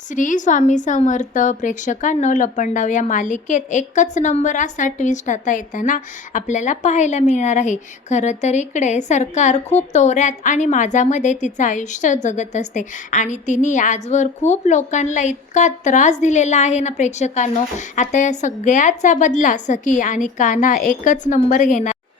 श्री स्वामी समर्थ प्रेक्षकांनो, लपंडाव या मालिकेत एकच नंबर असा ट्विस्ट आता येताना आपल्याला पाहायला मिळणार आहे. खरं तर इकडे सरकार खूप तोऱ्यात आणि माझ्यामध्ये तिचं आयुष्य जगत असते आणि तिने आजवर खूप लोकांना इतका त्रास दिलेला आहे ना प्रेक्षकांनो. आता या सगळ्याचा बदला सखी आणि कान्हा एकच नंबर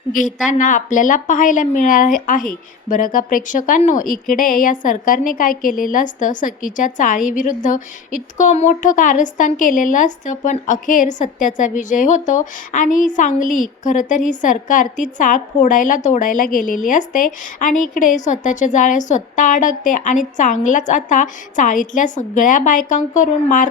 घेताना आपल्याला पाहायला मिळाले आहे. बरं का प्रेक्षकांनो, इकडे या सरकारने काय केलेलं असतं, सखीच्या चाळीविरुद्ध इतकं मोठं कारस्थान केलेलं असतं, पण अखेर सत्याचा विजय होतो आणि चांगली खरं तर ही सरकार ती चाळ फोडायला तोडायला गेलेली असते आणि इकडे स्वतःच्या जाळ्यात स्वतः अडकते आणि चांगलाच आता चाळीतल्या सगळ्या बायकांकडून मार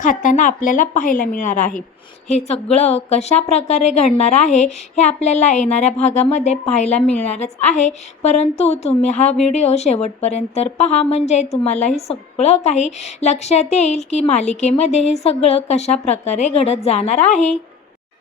खाताना आपल्याला पाहायला मिळणार आहे. हे सगळं कशा प्रकारे घडणार आहे हे आपल्याला येणाऱ्या भागामध्ये पाहायला मिळणारच आहे. परंतु तुम्ही हा व्हिडिओ शेवटपर्यंत पहा, म्हणजे तुम्हाला हे सगळं काही लक्षात येईल की मालिकेमध्ये हे सगळं कशा प्रकारे घडत जाणार आहे.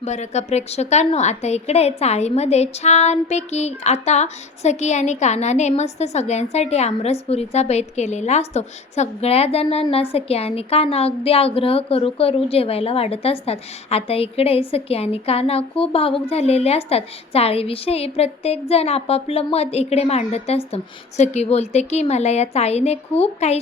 बरं का प्रेक्षकांनो, आता इकडे चाळीमध्ये छानपैकी आता सखी आणि कान्हाने मस्त सगळ्यांसाठी आमरसपुरीचा बेत केलेला असतो. सगळ्या जणांना सखी आणि कान्हा अगदी आग्रह करू करू जेवायला वाढत असतात. आता इकडे सखी आणि कान्हा खूप भावूक झालेले असतात. चाळीविषयी प्रत्येकजण आपापलं मत इकडे मांडत असतं. सखी बोलते की मला या चाळीने खूप काही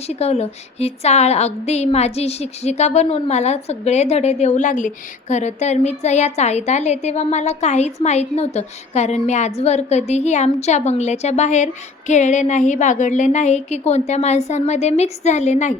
शिकवलं. ही चाळ अगदी माझी शिक्षिका बनून मला सगळे धडे देऊ लागली. खरं तर मी या चाळीत आले तेव्हा मला काहीच माहीत नव्हतं, कारण मी आजवर कधीही आमच्या बंगल्याच्या बाहेर खेळले नाही, बागडले नाही की कोणत्या माणसांमध्ये मिक्स झाले नाही.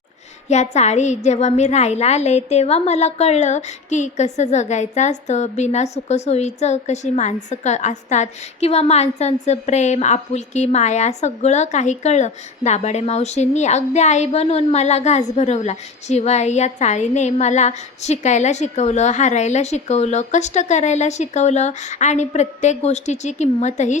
या चाळीत जेव्हा मी राहायला आले तेव्हा मला कळलं की कसं जगायचं असतं, बिना सुखसोयीचं कशी माणसं असतात किंवा माणसांचं प्रेम, आपुलकी, माया सगळं काही कळलं. दाभाडे मावशींनी अगदी आई बनून मला घास भरवला. शिवाय या चाळीने मला शिकायला शिकवलं, हारायला शिकवलं, कष्ट करायला शिकवलं आणि प्रत्येक गोष्टीची किंमतही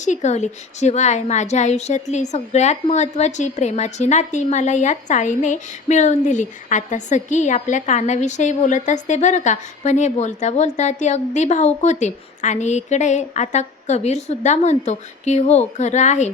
शिकवली. शिवाय माझ्या आयुष्यातली सगळ्यात महत्त्वाची प्रेमाची नाती मला याच चाळीने मिळवून दिली. आता सखी आपल्या कानाविषयी बोलत असते बरं का, पण हे बोलता बोलता ती अगदी भावूक होते आणि इकडे आता कबीरसुद्धा म्हणतो की हो खरं आहे,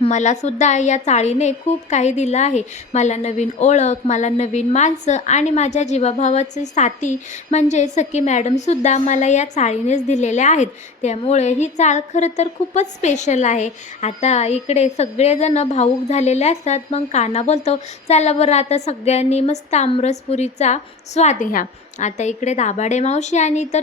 मला सुद्धा या चाळीने खूप काही दिलं आहे. मला नवीन ओळख, मला नवीन माणसं आणि माझ्या जीवाभावाचे साथी म्हणजे सखी मॅडमसुद्धा मला या चाळीनेच दिलेल्या आहेत. त्यामुळे ही चाळ खरं तर खूपच स्पेशल आहे. आता इकडे सगळेजण भावूक झालेले असतात. मग कान्हा बोलतो, चला बरं आता सगळ्यांनी मस्त आमरसपुरीचा स्वाद घ्या. आता इकडे दाभाडे मावशी आणि तर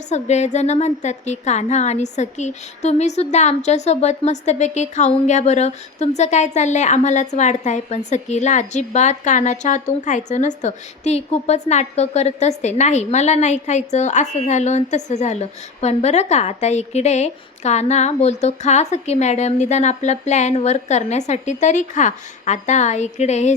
सगळेजण म्हणतात की कान्हा आणि सखी तुम्हीसुद्धा आमच्यासोबत मस्तपैकी खाऊन घ्या बरं, तुमचं काय चाललंय आम्हालाच वाढत आहे. पण सखीला अजिबात कानाच्या हातून खायचं नसतं. ती खूपच नाटकं करत असते, नाही मला नाही खायचं, असं झालं आणि तसं झालं. पण बरं का आता इकडे कान्हा बोलतो, खा सखी मॅडम, निदान आपला प्लॅन वर्क करण्यासाठी तरी खा. आता इकडे हे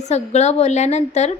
सगळं बोलल्यानंतर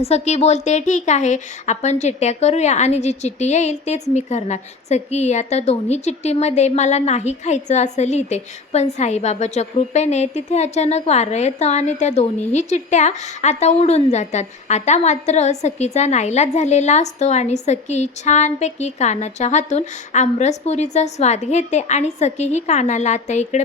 सखी बोलते, ठीक आहे आपण चिट्ट्या करूया आणि जी चिठ्ठी येईल तेच मी करणार. सखी आता दोन्ही चिठ्ठीमध्ये मला नाही खायचं असं लिहिते, पण साईबाबाच्या कृपेने तिथे अचानक वारं येतं आणि त्या दोन्हीही चिठ्ठ्या आता उडून जातात. आता मात्र सखीचा नाईलाज झालेला असतो आणि सखी छानपैकी कानाच्या हातून आमरसपुरीचा स्वाद घेते आणि सखी ही कानाला आता इकडे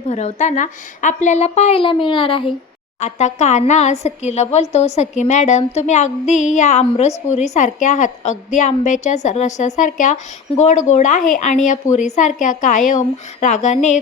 भरवताना आपल्याला पाहायला मिळणार आहे. आता कान्हा सखीला बोलतो, सखी मॅडम तुम्ही अगदी या आमरसपुरीसारख्या आहात, अगदी आंब्याच्या रसासारख्या गोड गोड आहे आणि या पुरीसारख्या कायम रागाने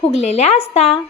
फुगलेल्या असता.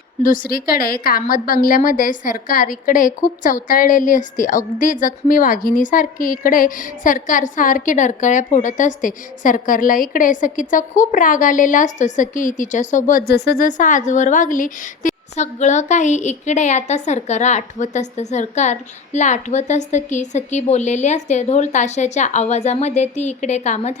दुसरीकडे कामत बंगल्यामध्ये सरकार इकडे खूप चवताळलेली असते, अगदी जखमी वाघिणीसारखी इकडे सरकार सारखी डरकळ्या फोडत असते. सरकारला इकडे सखीचा खूप राग आलेला असतो. सखी तिच्यासोबत जसं जसं आजवर वागली ते सगळं काही इकडे आता सरकारला आठवत असतं. सरकारला आठवत असतं की सखी बोललेली असते, ढोल ताशाच्या आवाजामध्ये ती इकडे कामत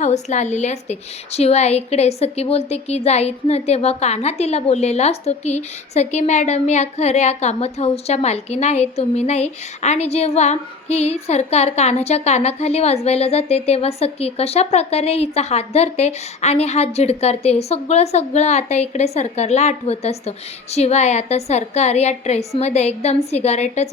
हाऊसला आलेली असते. शिवाय इकडे सखी बोलते की जाईत ना, तेव्हा कान्हा तिला बोललेला असतो की सखी मॅडम या खऱ्या कामत हाऊसच्या मालकीण आहेत, तुम्ही नाही. आणि जेव्हा ही सरकार कान्हाच्या कानाखाली वाजवायला जाते तेव्हा सखी कशा प्रकारे हिचा हात धरते आणि हात झिडकारते, हे सगळं आता इकडे सरकारला आठवत असतं. शिवाय आता सरकार या ट्रेसमध्ये एकदम सिगारेटच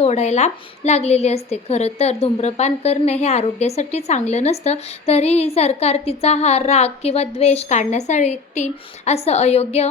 ओढायला लागलेली असते. खरं तर धूम्रपान करणे हे आरोग्यासाठी चांगलं नसतं, तरीही सरकार तिचा हा राग किंवा द्वेष काढण्यासाठी असं अयोग्य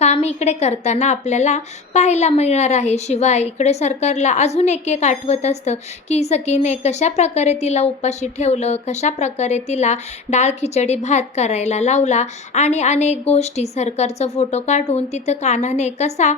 काम इकडे करताना आपल्याला पाहायला मिळणार आहे. शिवाय इकडे सरकारला अजून एक आठवत असतं की सकीने कशाप्रकारे तिला उपाशी ठेवलं, कशाप्रकारे तिला डाळ खिचडी भात करायला लावला आणि अनेक गोष्टी. सरकारचा फोटो काढून तिथं कान्हाने कसा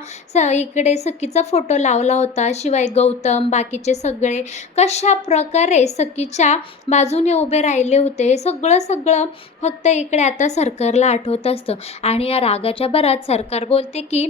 इकडे सखीचा फोटो लावला होता. शिवाय गौतम बाकीचे सगळे कशा प्रकारे सखीच्या बाजूने उभे राहिले होते, हे सगळं फक्त इकडे आता सरकारला आठवत असतं. आणि या रागाच्या भरात सरकार बोलते की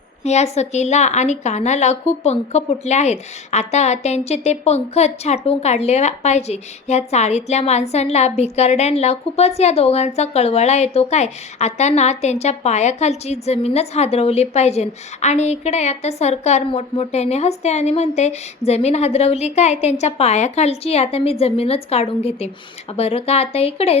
या सखीला आणि कान्हाला खूप पंख फुटले आहेत, आता त्यांचे ते पंख छाटून काढले पाहिजे. ह्या चाळीतल्या माणसांना, भिकारड्यांना खूपच या दोघांचा कळवळा येतो काय. आता ना त्यांच्या पायाखालची जमीनच हादरवली पाहिजे. आणि इकडे आता सरकार मोठमोठ्याने हसते आणि म्हणते, जमीन हादरवली काय, त्यांच्या पायाखालची आता मी जमीनच काढून घेते. बरं का, आता इकडे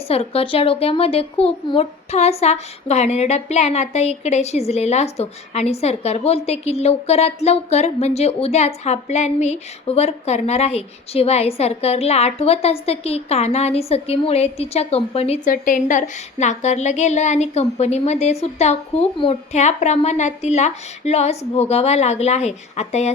सरकारच्या डोक्यामध्ये खूप मोठा असा घाणेरडा प्लॅन आता इकडे शिजलेला असतो. आणि सरकार बोलते की लवकरात लवकर म्हणजे उद्याच हा प्लॅन मी वर्क करणार आहे. शिवाय सरकारला आठवत असतं की कान्हा आणि सखीमुळे तिच्या कंपनीचं टेंडर नाकारलं गेलं आणि कंपनीमध्ये सुद्धा खूप मोठ्या प्रमाणात तिला लॉस भोगावा लागला आहे. आता या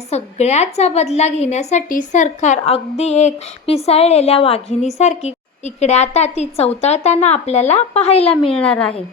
सगळ्याचा बदला घेण्यासाठी सरकार अगदी एक पिसाळलेल्या वाघिणीसारखी इकडे आता ती चवताळताना आपल्याला पाहायला मिळणार आहे.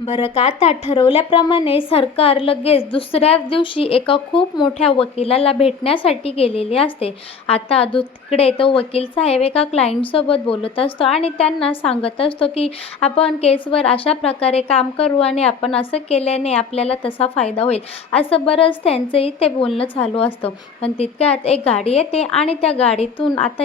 बरं का, आता ठरवल्याप्रमाणे सरकार लगेच दुसऱ्याच दिवशी एका खूप मोठ्या वकिलाला भेटण्यासाठी गेलेली असते. आता तिकडे तो वकील साहेब एका क्लायंटसोबत बोलत असतो आणि त्यांना सांगत असतो की आपण केसवर अशा प्रकारे काम करू आणि आपण असं केल्याने आपल्याला तसा फायदा होईल, असं बरंच त्यांचं इथे बोलणं चालू असतं. पण तितक्यात एक गाडी येते आणि त्या गाडीतून आता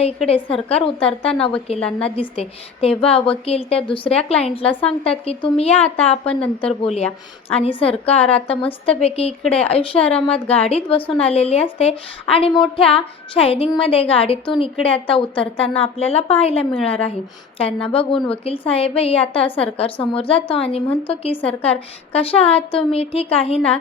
इकडे सरकार उतरताना वकिलांना दिसते. तेव्हा वकील त्या दुसऱ्या क्लायंटला सांगतात की तुम्ही या, आता आपण नंतर बोलूया. आणि सरकार आता मस्तपैकी इकडे ऐशोआरामात गाडीत बसून आलेली असते आणि मोठ्या शायनिंगमध्ये गाडीतून इकडे आता उतरताना आपल्याला पाहायला मिळणार आहे. त्यांना बघून वकील साहेबही आता सरकारसमोर जातो आणि म्हणतो की सरकार, कशा आहात तुम्ही, ठीक आहे ना.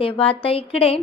तेव्हा आता इकडे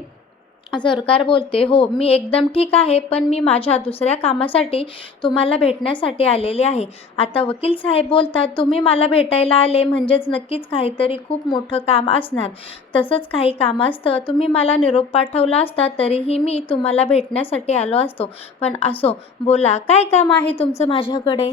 सरकार बोलते, हो मी एकदम ठीक आहे, पण मी माझ्या दुसऱ्या कामासाठी तुम्हाला भेटण्यासाठी आलेले आहे. आता वकील साहेब बोलतात, तुम्ही मला भेटायला आले म्हणजेच नक्कीच काहीतरी खूप मोठं काम असणार. तसंच काही काम असतं, तुम्ही मला निरोप पाठवला असता तरीही मी तुम्हाला भेटण्यासाठी आलो असतो. पण असो, बोला काय काम आहे तुमचं माझ्याकडे.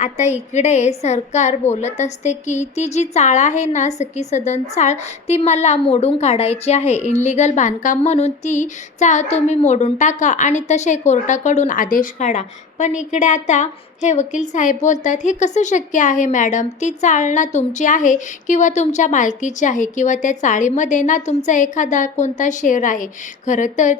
आता इकडे सरकार बोलत असते की ती जी चाळ आहे ना, सखी सदन चाळ, ती मला मोडून काढायची आहे. इनलिगल बांधकाम म्हणून ती चाळ तुम्ही मोडून टाका आणि तसे कोर्टाकडून आदेश काढा. पण इकडे आता हे वकील साहेब बोलतात, हे कसं शक्य आहे मॅडम, ती चाळ ना तुमची आहे किंवा तुमच्या मालकीची आहे किंवा त्या चाळीमध्ये ना तुमचा एखादा कोणता शेअर आहे. खरं तर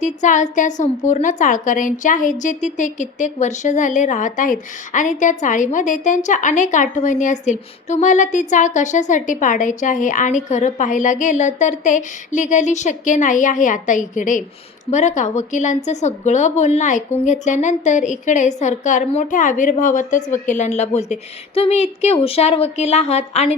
ती चाळ त्या संपूर्ण चाळकऱ्यांची आहे, जे तिथे कित्येक वर्ष झाले राहत आहेत आणि त्या चाळीमध्ये त्यांच्या अनेक आठवणी असतील. तुम्हाला ती चाळ कशासाठी पाडायची आहे आणि खरं पाहायला गेलं तर ते लिगली शक्य नाही आहे. आता इकडे बरं का, वकिलांचं सगळं बोलणं ऐकून घेतल्यानंतर इकडे सरकार मोठ्या आविर्भावातच वकिलांना बोलते, तुम्ही इतके हुशार वकील आहात आणि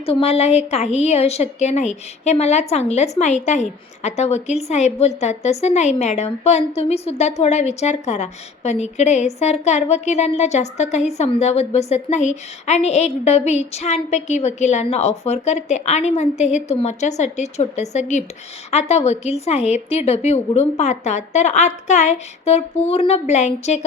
तुम्हाला हे काहीही अशक्य नाही, हे मला चांगलंच माहीत आहे. आता वकील साहेब बोलतात, तसं नाही मॅडम, पण तुम्ही सुद्धा थोडा विचार करा. पण इकडे सरकार वकिलांना जास्त काही समजावत बसत नाही आणि एक डबी छानपैकी वकिलांना ऑफर करते आणि म्हणते, हे तुमच्यासाठी छोटंसं गिफ्ट. आता वकील साहेब ती डबी उघडून पाहतात तर आत काय, तर पूर्ण ब्लँक चेक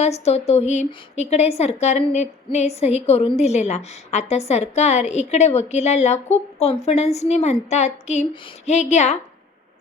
असतो, तोही इकडे सरकारने सही करून दिलेला. आता सरकार इकडे वकिलाला खूप कॉन्फिडन्सनी म्हणतात की हे घ्या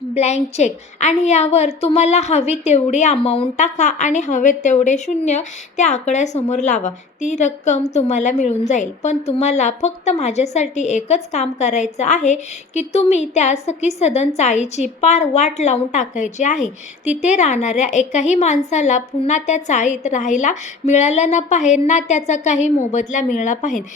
ब्लँक चेक आणि यावर तुम्हाला हवी तेवढी अमाऊंट टाका आणि हवे तेवढे शून्य त्या आकड्यासमोर लावा, ती रक्कम तुम्हाला मिळून जाईल. पण तुम्हाला फक्त माझ्यासाठी एकच काम करायचं आहे की तुम्ही त्या सखी सदन चाळीची पार वाट लावून टाकायची आहे. तिथे राहणाऱ्या एकाही माणसाला पुन्हा त्या चाळीत राहायला मिळालं न पाहिजे ना त्याचा काही मोबदला मिळाला पाहिजे.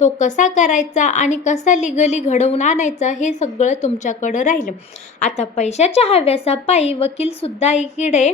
तो कसा करायचा आणि कसा लिगली घडवून आणायचा हे सगळं तुमच्याकडं राहिलं. आता पैशाच्या हव्यासापायी वकीलसुद्धा इकडे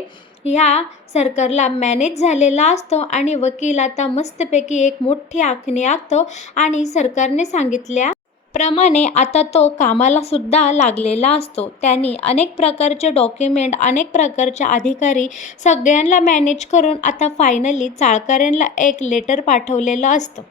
ह्या सरकारला मॅनेज झालेला असतो आणि वकील आता मस्तपैकी एक मोठी आखणी आखतो आणि सरकारने सांगितल्याप्रमाणे आता तो कामाला सुद्धा लागलेला असतो. त्यांनी अनेक प्रकारचे डॉक्युमेंट, अनेक प्रकारचे अधिकारी सगळ्यांना मॅनेज करून आता फायनली चाळकऱ्यांना एक लेटर पाठवलेलं असतं.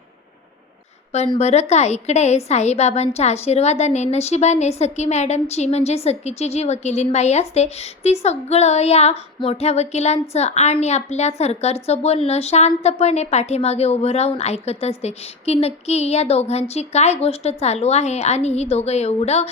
पण बरं का, इकडे साईबाबांच्या आशीर्वादाने नशिबाने सखी मॅडमची म्हणजे सखीची जी वकिलीनबाई असते ती सगळं या मोठ्या वकिलांचं आणि आपल्या सरकारचं बोलणं शांतपणे पाठीमागे उभं राहून ऐकत असते की नक्की या दोघांची काय गोष्ट चालू आहे आणि ही दोघं एवढं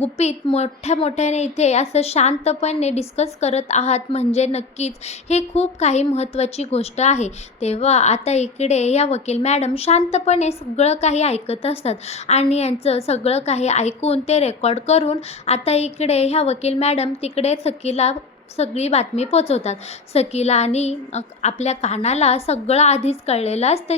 गुपित मोठ्या मोठ्याने इथे असं शांतपणे डिस्कस करत आहात म्हणजे नक्कीच हे खूप काही महत्त्वाची गोष्ट आहे. तेव्हा आता इकडे या वकील मॅडम शांतपणे सगळं काही ऐकत असतात आणि यांचं सगळं काही ऐकून ते रेकॉर्ड करून आता इकडे ह्या वकील मॅडम तिकडे सखीला सगळी बातमी पोचवतात. सखीला आणि आपल्या कानाला सगळं आधीच कळलेलं असतं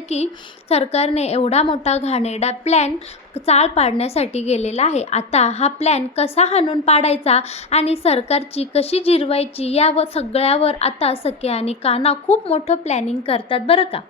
की सरकारने एवढा मोठा घाणेरडा प्लॅन चाळ पाडण्यासाठी गेलेला आहे. आता हा प्लॅन कसा हाणून पाडायचा आणि सरकारची कशी जिरवायची या व सगळ्यावर आता सखी आणि कान्हा खूप मोठं प्लॅनिंग करतात बरं का.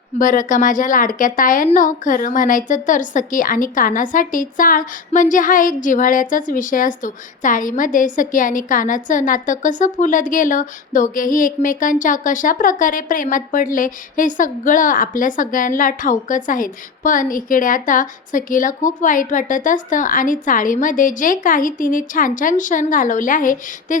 बरं का माझ्या लाडक्या तायांनो, खरं म्हणायचं तर सखी आणि कानासाठी चाळ म्हणजे हा एक जिव्हाळ्याचाच विषय असतो. चाळीमध्ये सखी आणि कानाचं नातं कसं फुलत गेलं, दोघेही एकमेकांच्या कशा प्रकारे प्रेमात पडले हे सगळं आपल्या सगळ्यांना ठाऊकच आहेत. पण इकडे आता सखीला खूप वाईट वाटत असतं आणि चाळीमध्ये जे काही तिने छान छान क्षण घालवले आहे ते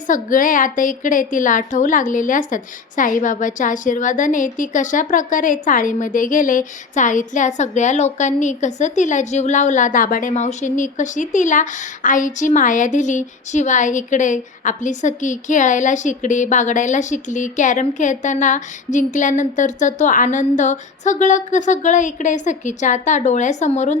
सगळे आता इकडे तिला आठवू लागलेले असतात. साईबाबाच्या आशीर्वादाने ती कशा प्रकारे चाळीमध्ये गेले, चाळीतल्या सगळ्या लोकांनी कसं तिला जीव लावला, दाभाडे मावशींनी कशी तिला आईची माया दिली, शिवाय इकडे आपली सखी खेळायला शिकली, बागडायला शिकली, कॅरम खेळताना जिंकल्यानंतरचा तो आनंद सगळं इकडे सखीच्या आता डोळ्यासमोरून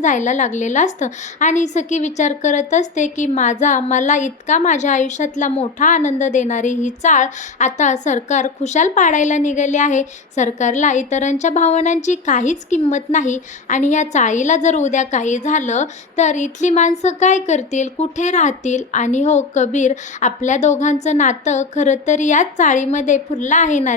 जायला लागलेलं असतं आणि सखी विचार करत असते की मला इतका माझ्या आयुष्यातला मोठा आनंद देणारी ही चाळ आता सरकार खुशाल पाडायला निघाले आहे. सरकारला इतरांच्या भावनांची काहीच किंमत नाही आणि या चाळीला जर उद्या काही झालं तर इथली माणसं काय करतील, कुठे राहतील. आणि हो कबीर, आपल्या दोघांचं नातं खरं तर याच चाळीमध्ये फुललं आहे ना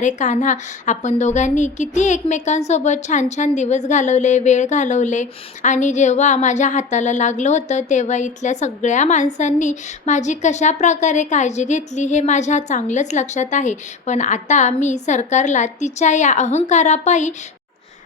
रे कान्हा. आपण दोघांनी किती एकमेकांसोबत छान छान दिवस घालवले, वेळ घालवले आणि जेव्हा माझ्या हाताला लागलं होतं तेव्हा इथल्या सगळ्या माणसांनी माझी कशा प्रकारे काळजी घेतली हे माझ्या चांगलंच लक्षात आहे. पण आता मी सरकारला तिच्या या अहंकारापायी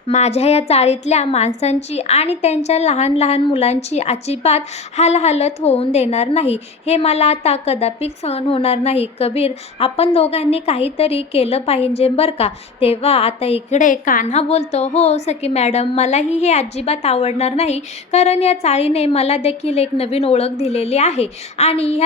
माझ्या या चाळीतल्या माणसांची आणि त्यांच्या लहान लहान मुलांची अजिबात हालहालत होऊन देणार नाही. हे मला आता कदापि सहन होणार नाही. कबीर, आपण दोघांनी काहीतरी केलं पाहिजे बरं का. तेव्हा आता इकडे कान्हा बोलतो, हो सखी मॅडम, मलाही हे अजिबात आवडणार नाही कारण या चाळीने मला देखील एक नवीन ओळख दिलेली आहे आणि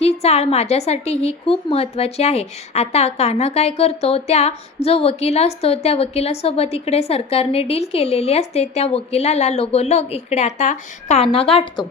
ही चाळ माझ्यासाठी ही खूप महत्त्वाची आहे. आता कान्हा काय करतो, जो वकील असतो त्या वकिलासोबत इकडे सरकारने डील केलेली असते त्या वकिलाला लगोलग इकडे आता कान्हा गाठतो.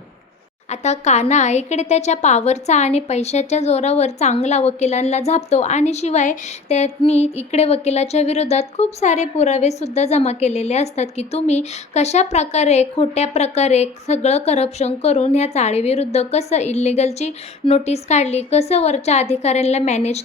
आता कान्हा इकडे त्याच्या पॉवरचा आणि पैशाच्या जोरावर चांगला वकिलांना झापतो आणि शिवाय त्यांनी इकडे वकिलाच्या विरोधात खूप सारे पुरावेसुद्धा जमा केलेले असतात की तुम्ही कशा प्रकारे खोट्या प्रकारे सगळं करप्शन करून ह्या चाळीविरुद्ध कसं इल्लिगलची नोटीस काढली, कसं वरच्या अधिकाऱ्यांना मॅनेज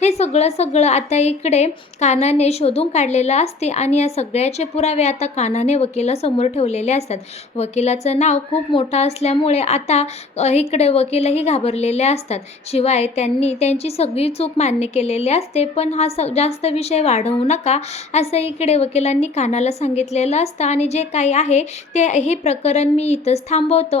हे सगळं आता इकडे कान्हाने शोधून काढलेलं असते आणि या सगळ्याचे पुरावे आता कान्हाने वकिलासमोर ठेवलेले असतात. वकिलाचं नाव खूप मोठं असल्यामुळे आता इकडे वकीलही घाबरलेले असतात. शिवाय त्यांनी त्यांची सगळी चूक मान्य केलेली असते पण हा जास्त विषय वाढवू नका असं इकडे वकिलांनी कान्हाला सांगितलेलं असतं आणि जे काही आहे ते हे प्रकरण मी इथंच थांबवतो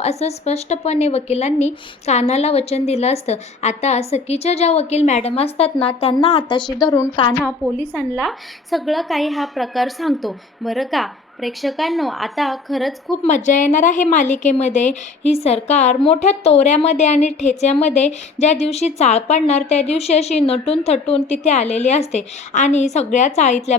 असं स्पष्टपणे वकिलांनी कान्हाला वचन दिलं असतं. आता सखीच्या ज्या वकील मॅडम असतात ना त्यांना हाताशी धरून कान्हा पोलिसांना सगळं काही हा प्रकार सांगतो. बरं का प्रेक्षकांनो, आता खरंच खूप मजा येणार आहे मालिकेमध्ये. ही सरकार मोठ्या तोऱ्यामध्ये आणि ठेच्यामध्ये ज्या दिवशी चाळ पडणार त्या दिवशी अशी नटून थटून तिथे आलेली असते आणि सगळ्या चाळीतल्या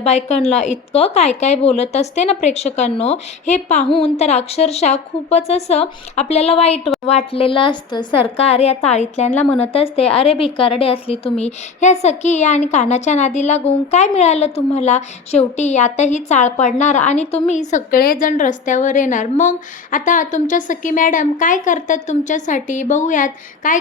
बायकांना इतकं काय काय बोलत असते ना प्रेक्षकांनो, हे पाहून तर अक्षरशः खूपच असं आपल्याला वाईट वाटलेलं असतं. सरकार या चाळीतल्यांना म्हणत असते, अरे भिकारडे असली तुम्ही, ह्या सखी आणि कानाच्या नादी लागून काय मिळालं तुम्हाला, शेवटी आता ही चाळ पडणार आणि तुम्ही सगळेजण रस्त्यावर येणार. मग आता तुमच्या सखी मॅडम काय करतात तुमच्यासाठी, बघूयात काय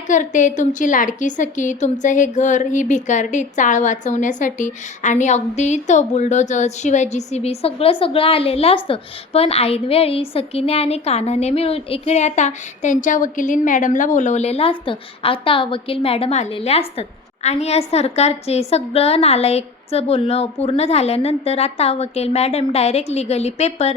करते तुमची लाडकी सखी. तुमचं हे घर ही भिकारडी चाळ वाचवण्यासाठी आणि अगदी तो बुलडोजर शिवाय JCB सगळं आलेलं असतं. पण ऐनवेळी सखीने आणि कान्हाने मिळून इकडे आता त्यांच्या वकिलीन मॅडमला बोलवलेलं असतं. आता वकील मॅडम आलेले असतात आणि या सरकारचे सगळं नालायक चं बोलणं पूर्ण झाल्यानंतर आता वकील मॅडम डायरेक्ट लिगली पेपर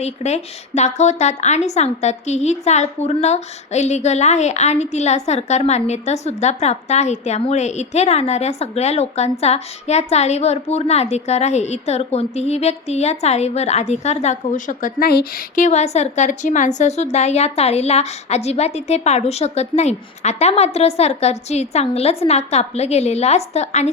इकडे दाखवतात आणि सांगतात की ही चाळ पूर्ण इलिगल आहे आणि तिला सरकार मान्यतासुद्धा प्राप्त आहे. त्यामुळे इथे राहणाऱ्या सगळ्या लोकांचा या चाळीवर पूर्ण अधिकार आहे. इतर कोणतीही व्यक्ती या चाळीवर अधिकार दाखवू शकत नाही किंवा सरकारची माणसंसुद्धा या चाळीला अजिबात इथे पाडू शकत नाही. आता मात्र सरकारची चांगलंच नाक कापलं गेलेलं असतं आणि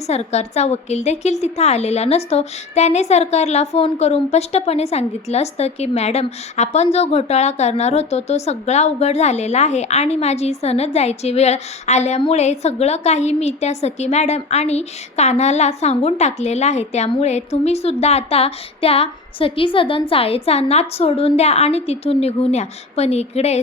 सरकारचा वकील देखील तिथं आलेला नसतो. त्याने सरकारला फोन करून स्पष्टपणे सांगितलं असतं की मॅडम, आपण जो घोटाळा करणार होतो तो सगळा उघड झालेला आहे आणि माझी सनद जायची वेळ आल्यामुळे सगळं काही मी त्या सखी मॅडम आणि कान्हाला सांगून टाकलेलं आहे. त्यामुळे तुम्हीसुद्धा आता त्या सखी सदन चाळीचा नाद सोडून द्या आणि तिथून निघून या. पण इकडे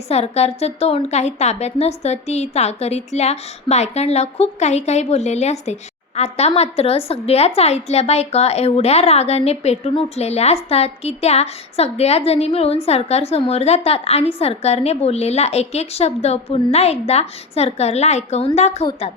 सरकारचं तोंड काही ताब्यात नसतं. ती चाळकरीतल्या बायकांना खूप काही बोललेले असते. आता मात्र सगळ्या चाळीतल्या बायका एवढ्या रागाने पेटून उठलेल्या असतात की त्या सगळ्याजणी मिळून सरकारसमोर जातात आणि सरकारने बोललेला एक एक शब्द पुन्हा एकदा सरकारला ऐकवून दाखवतात.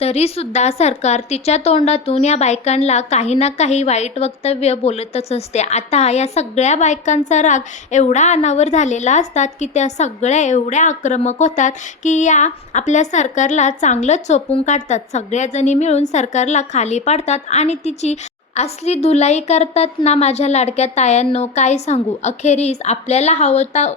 तरीसुद्धा सरकार तिच्या तोंडातून या बायकांना काही ना काही वाईट वक्तव्य बोलतच असते. आता या सगळ्या बायकांचा राग एवढा अनावर झालेला असतात की त्या सगळ्या एवढ्या आक्रमक होतात की या आपल्या सरकारला चांगलंच चोपून काढतात. सगळ्याजणी मिळून सरकारला खाली पाडतात आणि तिची असली धुलाई करतात ना माझ्या लाडक्या तायांनो, काय सांगू. अखेरीस आपल्याला हवा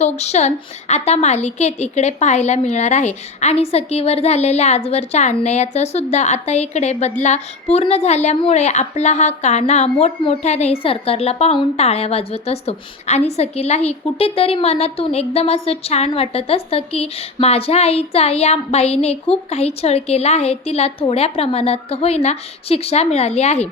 तो क्षण आता मालिकेत इकडे पाहायला मिळणार आहे आणि सखीवर झालेल्या आजवरच्या अन्यायाचा सुद्धा आता इकडे बदला पूर्ण झाल्यामुळे आपला हा कान्हा मोठमोठ्याने सरकारला पाहून टाळ्या वाजवत असतो आणि सखीलाही कुठेतरी मनातून एकदम असं छान वाटत असतं की माझ्या आईचा या बाईने खूप काही छळ केला आहे, तिला थोड्या प्रमाणात का होईना शिक्षा मिळाली आहे.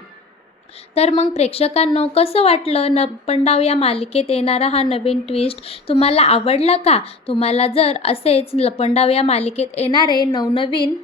तर मग प्रेक्षकांनो, कसं वाटलं लपंडाव या मालिकेत येणारा हा नवीन ट्विस्ट तुम्हाला आवडला का? तुम्हाला जर असेच लपंडाव या मालिकेत येणारे नवनवीन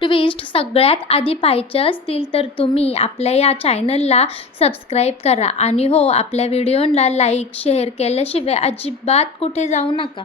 ट्विस्ट सगळ्यात आधी पाहायचे असतील तर तुम्ही आपल्या या चॅनलला सबस्क्राईब करा आणि हो, आपल्या व्हिडिओला लाईक शेअर केल्याशिवाय अजिबात कुठे जाऊ नका.